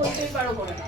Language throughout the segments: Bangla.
বলতেই পারো করে না।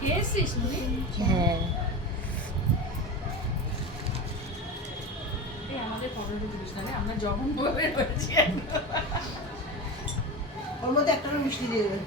খেয়েছিস তুমি? হ্যাঁ এই আমাদের ফটোটা দিস না রে, আমরা যখন বলে রয়েছি ওর মধ্যে একটা মিষ্টি দিয়ে দেবে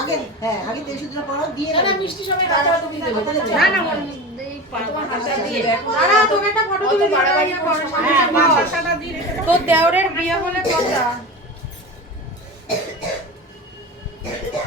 আগে। হ্যাঁ আগে তেল সুতরা পড়াও দিয়ে না মিষ্টি সবাই হাতে তুমি দেবে। না না তোমার হাতে দিয়ে দাঁড়া তোর একটা ফটো তুলে বাড়াবাড়ি দিয়ে করো। হ্যাঁ বাসাটা দিয়ে রেখে দাও। তোর দেওরের বিয়ে বলে কথা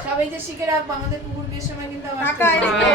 সব এই যে শিখে রাখবো, আমাদের পুকুর বিয়ের সময় কিন্তু আবার টাকা এদিকে।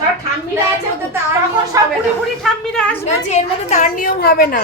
সব ঠাম্মিরা আছে, এর মধ্যে তো আর তখন নিয়ম সব হবে না। বুড়ি বুড়ি ঠাম্মিরা আসবে। বলছি এর মধ্যে তার নিয়ম হবে না।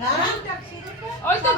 হ্যাঁ ওই তো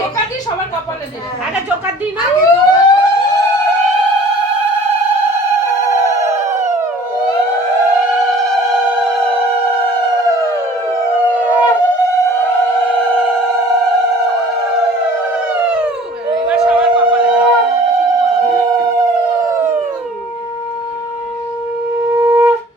জোকার দিয়ে সবার কপালে দেবে। আগে জোকার দিই না। এবার সবার কপালে দাও।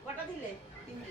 কটা দিলে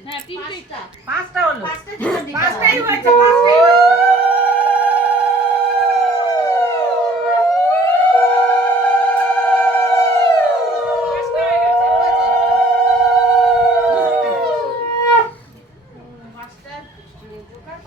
হ্যাঁ তিনটেই। পাঁচটা। পাঁচটা হলো। পাঁচটা দিলে পাঁচটাই হয়েছে, পাঁচটাই হয়েছে।